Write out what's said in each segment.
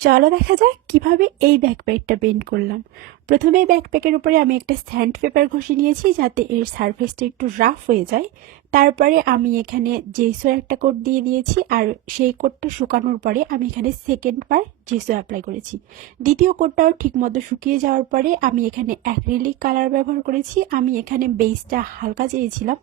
চলো দেখা যাক কিভাবে এই ব্যাকপ্যাকটা পেন্ট করলাম। প্রথমে এই ব্যাকপ্যাকের উপরে আমি একটা স্যান্ড পেপার ঘষে নিয়েছি যাতে এর সারফেসটা একটু রাফ হয়ে যায়। তারপরে আমি এখানে জেসো একটা কোট দিয়ে দিয়েছি, আর সেই কোটটা শুকানোর পরে আমি এখানে সেকেন্ড বার জেসো অ্যাপ্লাই করেছি। দ্বিতীয় কোটটাও ঠিকমতো শুকিয়ে যাওয়ার পরে আমি এখানে অ্যাক্রিলিক কালার ব্যবহার করেছি। আমি এখানে বেসটা হালকা চেয়েছিলাম,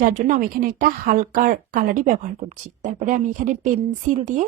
যার জন্য আমি এখানে একটা হালকা কালারই ব্যবহার করছি। তারপরে আমি এখানে পেন্সিল দিয়ে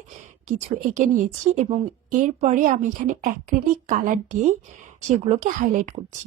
কিছু এঁকে নিয়েছি এবং এরপরে আমি এখানে অ্যাক্রিলিক কালার দিয়ে সেগুলোকে হাইলাইট করছি।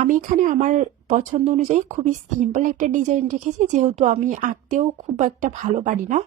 আমি এখানে আমার পছন্দ অনুযায়ী খুবই সিম্পল একটা ডিজাইন রেখেছি, যেহেতু আমি আঁকতেও খুব একটা ভালো পারি না।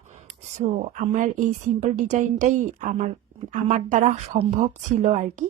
সো আমার এই সিম্পল ডিজাইনটাই আমার আমার দ্বারা সম্ভব ছিল আর কি।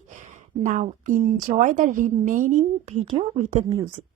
Now enjoy the remaining video with the music.